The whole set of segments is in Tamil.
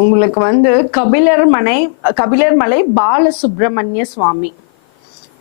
உங்களுக்கு வந்து கபிலர்மலை பாலசுப்ரமணிய சுவாமி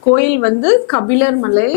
கோயில் வந்து கபிலர்மலை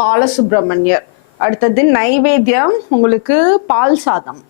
பாலசுப்ரமணியர். அடுத்தது நைவேத்தியம் உங்களுக்கு பால் சாதம்.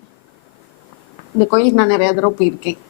இந்த கோயிலுக்கு நான் நிறைய தடவை போயிருக்கேன்.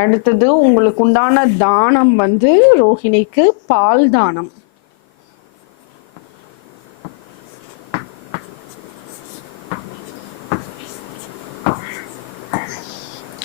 அடுத்தது உங்களுக்கு உண்டான தானம் வந்து ரோஹிணிக்கு பால் தானம்.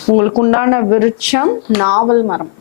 உங்களுக்கு உண்டான விருட்சம் நாவல் மரம்.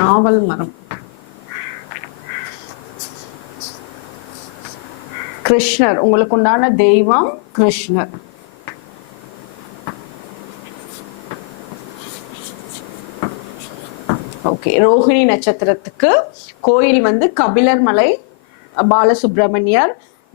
நாவல் மரம். கிருஷ்ணர் உங்களுக்கு உண்டான தெய்வம் கிருஷ்ணர். ஓகே, ரோஹிணி நட்சத்திரத்துக்கு கோயில் வந்து கபிலர்மலை பாலசுப்ரமணியர்.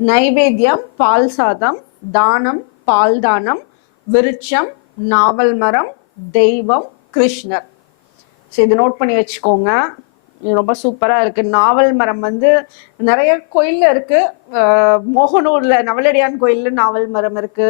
நைவேத்தியம் பால் சாதம், தானம் பால் தானம், விருட்சம் நாவல் மரம், தெய்வம் கிருஷ்ணர். சரி, இது நோட் பண்ணி வச்சுக்கோங்க. இது ரொம்ப சூப்பரா இருக்கு. நாவல் மரம் வந்து நிறைய கோயில்ல இருக்கு. மோகனூர்ல நவலடியான் கோயில்ல நாவல் மரம் இருக்கு.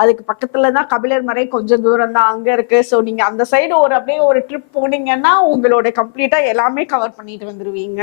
அதுக்கு பக்கத்துல தான் கபிலர்மலை, கொஞ்சம் தூரம் தான் அங்க இருக்கு. ஸோ நீங்க அந்த சைடு அப்படியே ஒரு ட்ரிப் போனீங்கன்னா உங்களோட கம்ப்ளீட்டா எல்லாமே கவர் பண்ணிட்டு வந்துருவீங்க.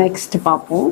நெக்ஸ்ட் பார்ப்போம்.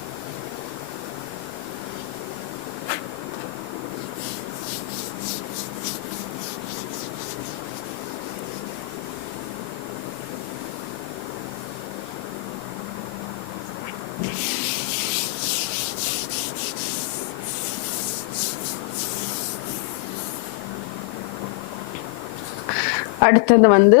அடுத்தது வந்து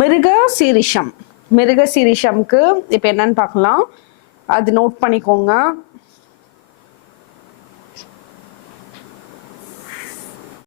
மிருகசீரிஷம். மிருகசீரிஷம்க்கு இப்போ என்னன்னு பார்க்கலாம். அது நோட் பண்ணிக்கோங்க.